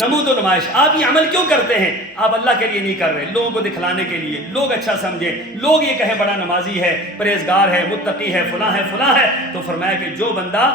نمود و نمائش. آپ یہ عمل کیوں کرتے ہیں؟ آپ اللہ کے لیے نہیں کر رہے، لوگوں کو دکھلانے کے لیے، لوگ اچھا سمجھیں، لوگ یہ کہیں بڑا نمازی ہے، پرہیزگار ہے، متقی ہے، فلاں ہے فلاں ہے. تو فرمایا کہ جو بندہ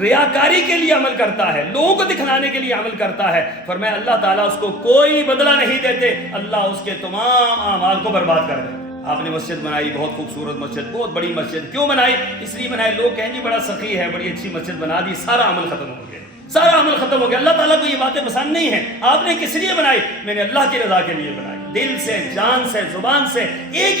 ریاکاری کے لیے عمل کرتا ہے، لوگوں کو دکھلانے کے لیے عمل کرتا ہے، فرمایا اللہ تعالیٰ اس کو کوئی بدلہ نہیں دیتے، اللہ اس کے تمام اعمال کو برباد کر دیتے. آپ نے مسجد بنائی، بہت خوبصورت مسجد، بہت بڑی مسجد. کیوں بنائی؟ اس لیے بنائی لوگ کہیں جی بڑا سخی ہے، بڑی اچھی مسجد بنا دی، سارا عمل ختم ہو گیا، سارا عمل ختم ہو گیا. اللہ تعالیٰ کو یہ باتیں پسند نہیں ہیں. آپ نے کس لیے بنائی؟ میں نے اللہ کی رضا کے لیے بنائی، دل سے، جان سے، زبان سے ایک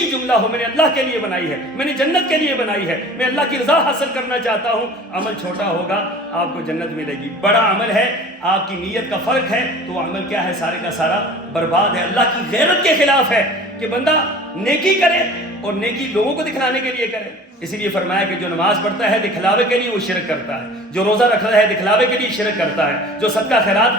ہی جملہ ہو، میں نے اللہ کے لیے بنائی ہے، میں نے جنت کے لیے بنائی ہے، میں اللہ کی رضا حاصل کرنا چاہتا ہوں. عمل چھوٹا ہوگا آپ کو جنت ملے گی، بڑا عمل ہے آپ کی نیت کا فرق ہے تو عمل کیا ہے؟ سارے کا سارا برباد ہے، اللہ کی غیرت کے خلاف ہے کہ بندہ نیکی کرے اور نیکی لوگوں کو دکھلانے کے لیے کرے. اسی لیے فرمایا کہ جو نماز پڑھتا ہے دکھلاوے کے لیے وہ شرک کرتا ہے، جو روزہ رکھتا ہے دکھلاوے کے لیے شرک کرتا ہے، جو صدقہ خیرات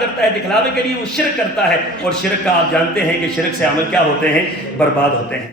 کرتا ہے دکھلاوے کے لیے وہ شرک کرتا ہے. اور شرک کا آپ جانتے ہیں کہ شرک سے عمل کیا ہوتے ہیں؟ برباد ہوتے ہیں.